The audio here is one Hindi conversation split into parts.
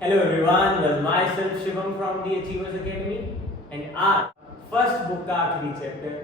Hello everyone, well myself Shivam from the Achievers Academy and आज फर्स्ट बुक का आखिरी चैप्टर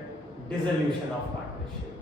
डिसोल्यूशन ऑफ पार्टनरशिप।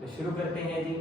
तो शुरू करते हैं जी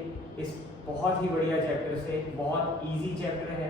इस बहुत ही बढ़िया चैप्टर से। बहुत इजी चैप्टर है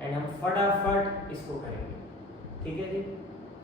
एंड हम फटाफट इसको करेंगे, ठीक है जी।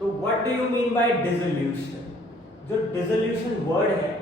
तो what do you mean by dissolution? जो डिसोल्यूशन वर्ड है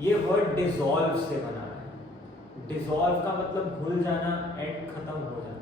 ये वर्ड डिसॉल्व से बना है। डिसॉल्व का मतलब भूल जाना एंड खत्म हो जाना,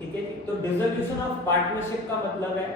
ठीक है जी। तो डिसोल्यूशन ऑफ पार्टनरशिप का मतलब है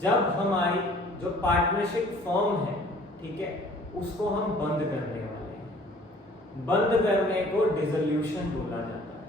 जब हमारी जो पार्टनरशिप फॉर्म है, ठीक है, उसको हम बंद करने वाले हैं। बंद करने को डिसोल्यूशन बोला जाता है।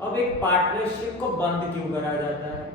अब एक पार्टनरशिप को बंद क्यों करा जाता है?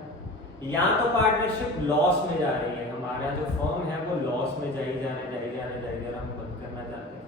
या तो पार्टनरशिप लॉस में जा रही है, हमारा जो फॉर्म है वो लॉस में जाई जा रहा हम बंद करना चाहते हैं,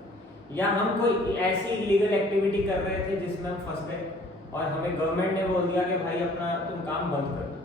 या हम कोई ऐसी इलीगल एक्टिविटी कर रहे थे जिसमें हम फंस गए और हमें गवर्नमेंट ने बोल दिया कि भाई अपना तुम काम बंद कर दो,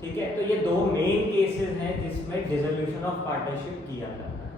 ठीक है। तो ये दो मेन केसेस हैं जिसमें डिसोल्यूशन ऑफ पार्टनरशिप किया जाता है,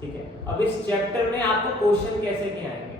ठीक है। अब इस चैप्टर में आपको क्वेश्चन कैसे के आएंगे?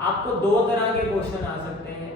आपको दो तरह के क्वेश्चन आ सकते हैं,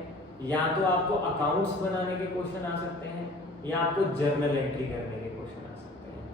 या तो आपको अकाउंट्स बनाने के क्वेश्चन आ सकते हैं या आपको जर्नल एंट्री करने के क्वेश्चन आ सकते हैं।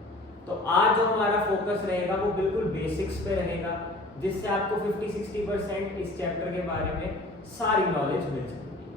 तो आज जो हमारा फोकस रहेगा वो बिल्कुल बेसिक्स पे रहेगा, जिससे आपको 50-60% इस चैप्टर के बारे में सारी नॉलेज मिल सकेगी,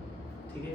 ठीक है।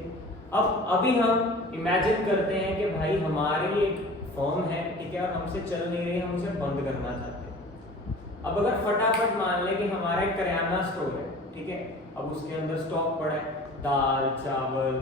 अब अभी हम इमेजिन करते हैं कि भाई हमारी एक फॉर्म है, ठीक है, और हमसे चल नहीं रही, हम उसे बंद करना चाहते हैं। अब अगर फटाफट मान लें कि हमारा एक किराना स्टोर है, ठीक है, अब उसके अंदर स्टॉक पड़ा है दाल चावल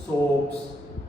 soaps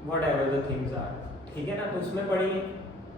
whatever the things are, ठीक है ना, तो उसमें पड़ी है।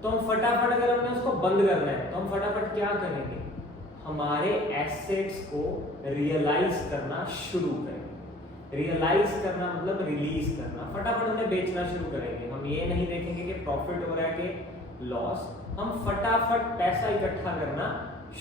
तो हम फटाफट अगर हमने उसको बंद करना है तो हम फटाफट क्या करेंगे? हमारे एसेट्स को रियलाइज करना शुरू करेंगे। रियलाइज करना मतलब रिलीज करना, फटाफट उन्हें बेचना शुरू करेंगे। हम ये नहीं देखेंगे कि प्रॉफिट हो रहा है कि लॉस, हम फटाफट पैसा इकट्ठा करना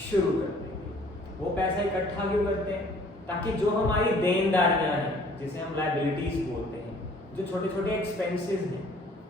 शुरू कर देंगे। वो पैसा इकट्ठा क्यों करते हैं? ताकि जो हमारी देनदारियां हैं, जिसे हम लायबिलिटीज बोलते हैं, जो छोटे छोटे एक्सपेंसेस हैं,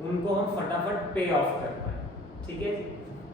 उनको हम फटाफट पे ऑफ कर पाए, ठीक है।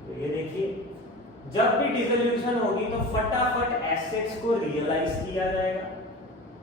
तो ये देखिए जब भी डिसोल्यूशन होगी तो फटाफट एसेट्स को रियलाइज किया जाएगा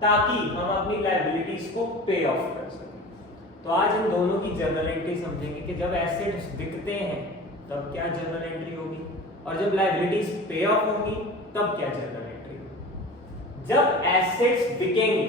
ताकि हम अपनी लायबिलिटीज को पे ऑफ कर सकें। तो आज हम दोनों की जर्नल एंट्री समझेंगे कि जब एसेट्स बिकते हैं तब क्या जर्नल एंट्री होगी, और जब लायबिलिटीज पे ऑफ होंगी तब क्या जर्नल एंट्री होगी। जब एसेट्स बिकेंगे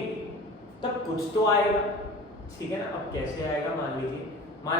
तब कुछ तो आएगा, ठीक है ना। अब कैसे आएगा? मान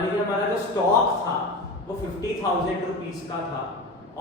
लीजिए हमारा जो स्टॉक था वो 50,000 रुपीज का था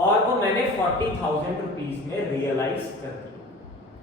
और वो मैंने 40,000 रुपीज में रियलाइज कर दिया,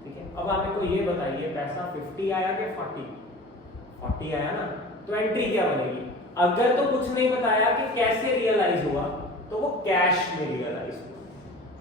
ठीक है। अब आप मेरे को ये बताइए पैसा 50 आया कि 40 आया ना, तो एंट्री क्या बनेगी? अगर तो कुछ नहीं बताया कि कैसे रियलाइज हुआ तो वो कैश में रियलाइज हुआ,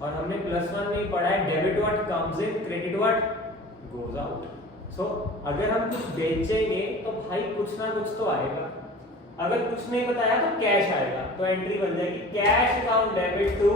और हमने +1 में पढ़ा है debit what comes in credit what goes out. So अगर हम कुछ बेचेंगे तो भाई कुछ ना कुछ तो आएगा। अगर कुछ नहीं बताया तो कैश आएगा, तो एंट्री बन जाएगी cash account debit to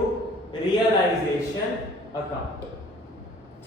realisation account,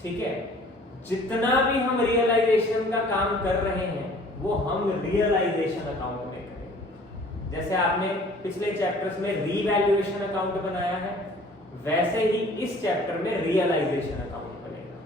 ठीक है। जितना भी हम रियलाइजेशन का काम कर रहे हैं वो हम रियलाइजेशन अकाउंट में करेंगे। जैसे आपने पिछले चैप्टर्स में रीवैल्यूएशन अकाउंट बनाया है, वैसे ही इस चैप्टर में रियलाइजेशन अकाउंट बनेगा।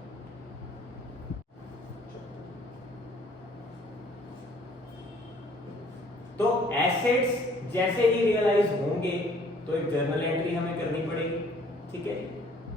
तो एसेट्स जैसे ही रियलाइज होंगे तो एक जर्नल एंट्री हमें करनी पड़ेगी, ठीक है।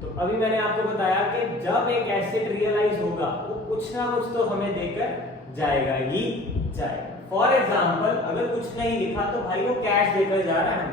तो अभी मैंने आपको बताया कि जब एक एसेट रियलाइज होगा वो कुछ ना कुछ तो हमें देकर जाएगा ही जाएगा। फॉर एग्जांपल अगर कुछ नहीं लिखा तो भाई वो कैश देकर जा रहा है,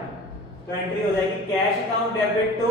तो एंट्री हो जाएगी cash account debit to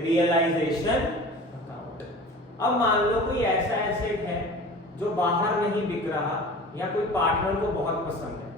realisation account. अब मान लो कोई ऐसा एसेट है जो बाहर नहीं बिक रहा या कोई पार्टनर को बहुत पसंद है,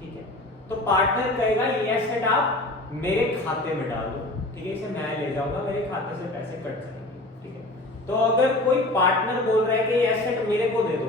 ठीक है, तो पार्टनर कहेगा ये एसेट आप मेरे खाते में डाल दो, ठीक है, इसे मैं ले जाऊंगा, मेरे खाते से पैसे कट जाएंगे, ठीक है। तो अगर कोई पार्टनर बोल रहा है कि ये एसेट मेरे को दे दो,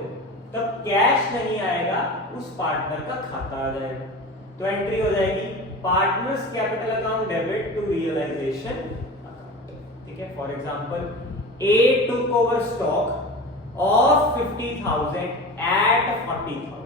तब कैश नहीं आएगा, उस पार्टनर का खाता आ जाएगा। तो एंट्री हो जाएगी partners capital account debit to realisation account, ठीक है। For example A took over stock of 50,000 at 40,000।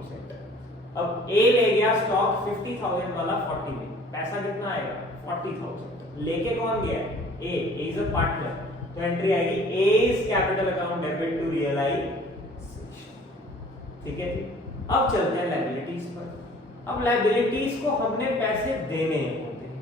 अब ए ले गया स्टॉक 50,000 वाला 40 में, पैसा कितना आएगा? 40,000। लेके कौन गया? ए इज अ पार्टनर, तो एंट्री आएगी A is capital account debit to realization, ठीक है जी। अब चलते हैं लायबिलिटीज पर। अब लायबिलिटीज को हमने पैसे देने होते हैं,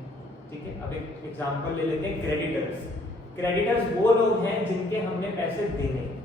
ठीक है। अब एक एग्जांपल ले लेते हैं क्रेडिटर्स। क्रेडिटर्स वो लोग हैं जिनके हमने पैसे देने हैं।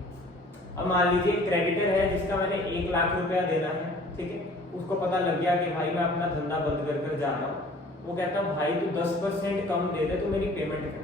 अब मान लीजिए क्रेडिटर है जिसका मैंने 1 लाख रुपया देना है, ठीक है। उसको पता लग गया कि भाई मैं अपना धंधा बंद कर जा रहा हूँ। वो कहता है भाई तू 10% कम दे दे तो मेरी पेमेंट कर।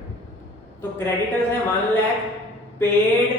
तो क्रेडिटर्स है 1 लाख पेड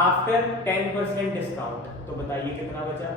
आफ्टर 10% डिस्काउंट। तो बताइए कितना बचा?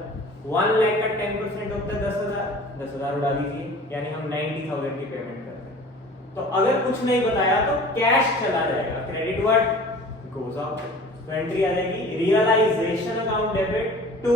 1 लाख का 10% होता है 10,000, 10,000 उड़ा दीजिए, यानी हम 90,000 की पेमेंट करते हैं। तो अगर कुछ नहीं बताया तो कैश चला जाएगा, क्रेडिट वर्ड गोज आउट, तो एंट्री आ जाएगी realisation account debit to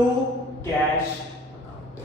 cash account.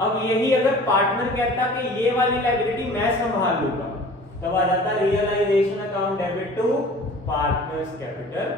अब यही अगर पार्टनर कहता कि ये वाली लायबिलिटी मैं संभाल लूंगा, तब आ जाता realisation account debit to partners capital.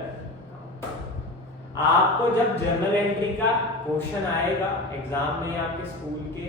आपको जब जर्नल एंट्री का क्वेश्चन आएगा एग्जाम में, आपके स्कूल के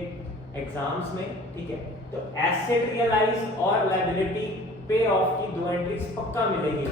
एग्जाम्स में, ठीक है, तो एसेट रियलाइज और लायबिलिटी पे ऑफ की 2 एंट्रीज पक्का मिलेगी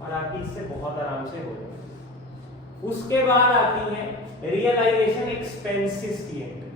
और आपकी इससे बहुत आराम से हो जाएगी। उसके बाद आती है रियलाइजेशन एक्सपेंसेस की एंट्री।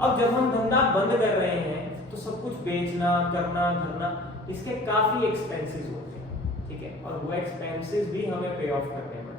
अब जब हम धंधा बंद कर रहे हैं तो सब कुछ बेचना, करना, धरना, इसके काफी एक्सपेंसेस होते हैं, ठीक है, और वो एक्सपेंसेस भी हमें पे ऑफ करने पड़ते हैं।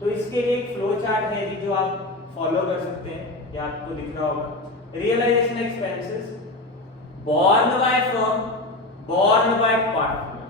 तो इसके लिए एक फ्लो चार्ट है जो आप फॉलो कर सकते हैं, या आपको दिख रहा होगा। Realisation expenses borne by firm, borne by partner.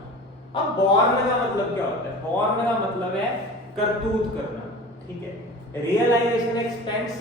अब बोर्न का मतलब क्या होता है? बोर्न का मतलब है करतूत करना, ठीक है। रियलाइजेशन एक्सपेंस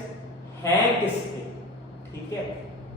है किसके, ठीक है,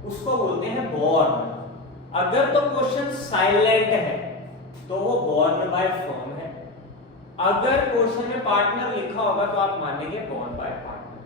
उसको बोलते हैं बोर्न। अगर तो क्वेश्चन साइलेंट है तो वो बोर्न बाय फर्म है। अगर क्वेश्चन में पार्टनर लिखा होगा तो आप मानेंगे बोर्न बाय पार्टनर,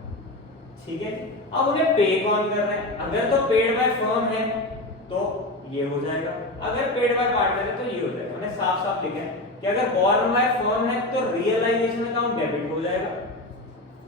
ठीक है। अब उन्हें पे कौन कर रहा है? अगर तो पेड बाय फर्म है तो ये हो जाएगा, अगर पेड बाय पार्टनर है तो ये हो जाएगा। मैंने साफ साफ लिखा है कि अगर बोर्न बाय फर्म है तो रियलाइजेशन अकाउंट डेबिट हो जाएगा,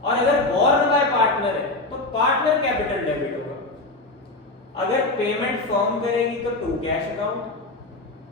और अगर बोर्न बाय पार्टनर है तो पार्टनर कैपिटल डेबिट होगा। अगर पेमेंट फर्म करेगी तो टू कैश अकाउंट,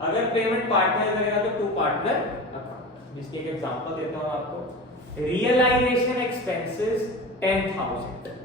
अगर पेमेंट पार्टनर करेगा तो टू पार्टनर अकाउंट। जिसकी एक एग्जांपल देता हूं आपको। Realisation expenses 10,000।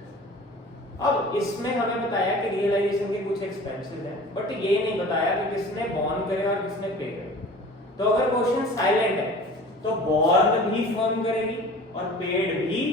अब इसमें हमें बताया कि रियलाइजेशन के कुछ एक्सपेंसेस हैं, बट ये नहीं बताया कि किसने बॉर्न करे और किसने पे करे। तो अगर क्वेश्चन साइलेंट है तो बॉर्न भी फर्म करेगी और पेड भी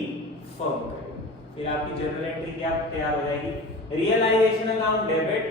फर्म करेगी। फिर आपकी जर्नल एंट्री क्या तैयार हो जाएगी? Realisation account debit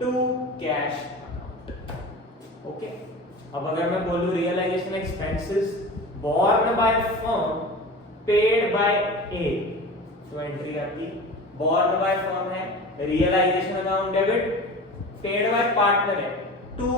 to cash account. Okay, अब अगर मैं बोलूं realization expenses borne by firm paid by A, तो एंट्री आती बोर्न बाय फर्म है, realization account debit, paid by partner है टू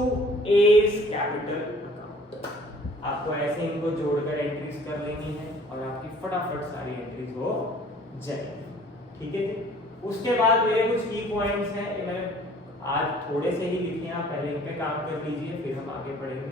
एज कैपिटल अकाउंट। आपको ऐसे इनको जोड़कर एंट्रीज कर लेनी है और आपकी फटाफट सारी एंट्रीज हो जाएगी, ठीक है जी। उसके बाद मेरे कुछ की पॉइंट्स हैं, ये मैंने आज थोड़े से ही लिखे हैं, आप पहले इन पे काम कर लीजिए फिर हम आगे बढ़ेंगे।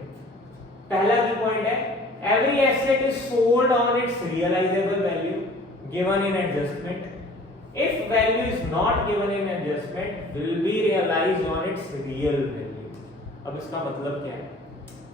पहला की पॉइंट है every asset is sold on its realisable value given in adjustment. If value is not given in adjustment will be realised on its real value. अब इसका मतलब क्या है?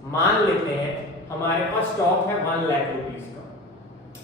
मान लेते हैं हमारे पास स्टॉक है 1 लाख रुपीस का,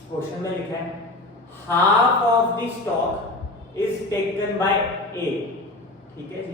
क्वेश्चन में लिखा है half of the stock is taken by A, ठीक है जी।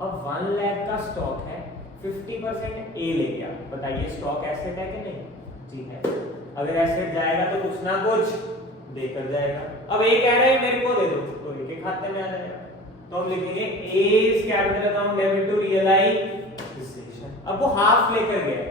अब 1 लाख का स्टॉक है, 50% A ले गया। बताइए स्टॉक एसेट है कि नहीं? जी है। अगर एसेट जाएगा तो कुछ ना कुछ देकर जाएगा। अब A कह रहा है मेरे को दे दो, तो A के खाते में आ जाएगा। तो हम लिखेंगे A's capital account debit to realisation. अब वो हाफ लेकर गया,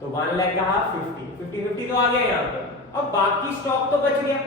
तो 1 लाख का हाफ 50 तो आ गया यहाँ पर। अब बाकी स्टॉक तो बच गया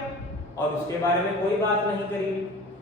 और उसके बारे में कोई बात नहीं करी,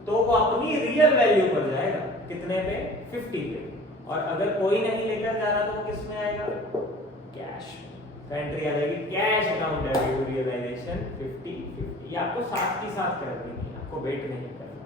तो वो अपनी रियल वैल्यू पर जाएगा। कितने पे? 50 पे। और अगर कोई नहीं लेकर जा रहा तो वो किस में आएगा? कैश। एंट्री आ जाएगी cash account debit to realisation 50। ये आपको साथ ही साथ कर देनी है, आपको वेट नहीं करना।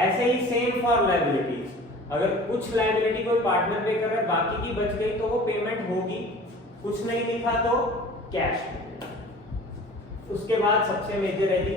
ऐसे ही सेम फॉर लायबिलिटीज। अगर कुछ लायबिलिटी कोई पार्टनर पे कर रहा है, बाकी की बच गई तो वो पेमेंट होगी, कुछ नहीं लिखा तो कैश। उसके बाद सबसे मेजर है जी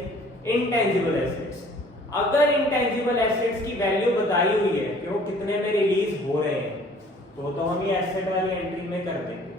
इनटेंजिबल एसेट्स। अगर इंटेंजिबल एसेट्स की वैल्यू बताई हुई है कि वो कितने में रिलीज हो रहे हैं, तो हम ये एसेट वाली एंट्री में कर देंगे।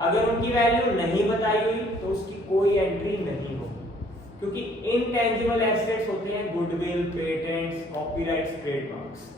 अगर उनकी वैल्यू नहीं बताई हुई तो उसकी कोई एंट्री नहीं होगी। क्योंकि इनटेंजिबल एसेट्स होते हैं गुडविल, पेटेंट्स, कॉपीराइट्स, ट्रेडमार्क्स।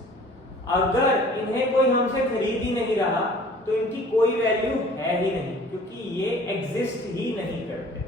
अगर इन्हें कोई हमसे खरीद ही नहीं रहा तो इनकी कोई वैल्यू है ही नहीं, क्योंकि ये एग्जिस्ट ही नहीं करते।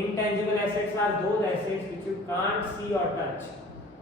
Intangible assets are those assets which you can't see और टच,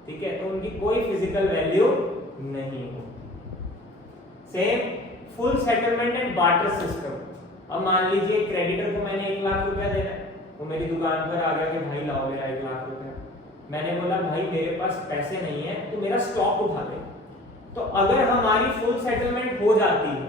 ठीक है, तो उनकी कोई फिजिकल वैल्यू नहीं होती। Same full settlement and barter system. अब मान लीजिए क्रेडिटर को मैंने 1 लाख रुपया देना है, वो मेरी दुकान पर आ गया कि भाई लाओ मेरा 1 लाख रुपया। मैंने बोला भाई मेरे पास पैसे नहीं है तो मेरा स्टॉक उठा दे। तो अगर हमारी फुल सेटलमेंट हो जाती है,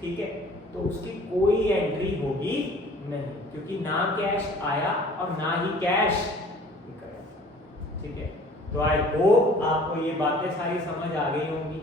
ठीक है, तो उसकी कोई एंट्री होगी नहीं, क्योंकि ना कैश आया और ना ही कैश गया, ठीक है। तो आई होप आपको ये बातें सारी समझ आ गई होंगी।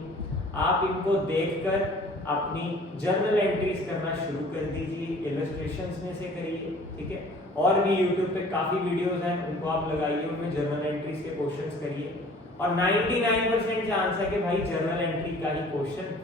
आप इनको देखकर अपनी जर्नल एंट्रीज करना शुरू कर दीजिए, इलस्ट्रेशंस में से करिए, ठीक है। और भी YouTube पे काफी वीडियोस हैं, उनको आप लगाइए, उनमें जर्नल एंट्रीज के क्वेश्चंस करिए, और 99% चांस है कि भाई जर्नल एंट्री का ही क्वेश्चन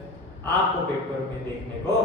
आपको पेपर में देखने को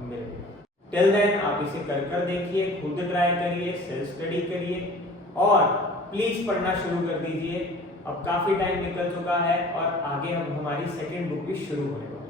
मिलेगा। टिल देन आप इसे कर देखिए, खुद ट्राई करिए, सेल्फ स्टडी करिए, और प्लीज पढ़ना शुरू कर दीजिए। अब काफी टाइम निकल चुका है और आगे हम हमारी सेकंड बुक भी शुरू होने वाली है।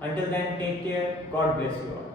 Until then, take care. God bless you all.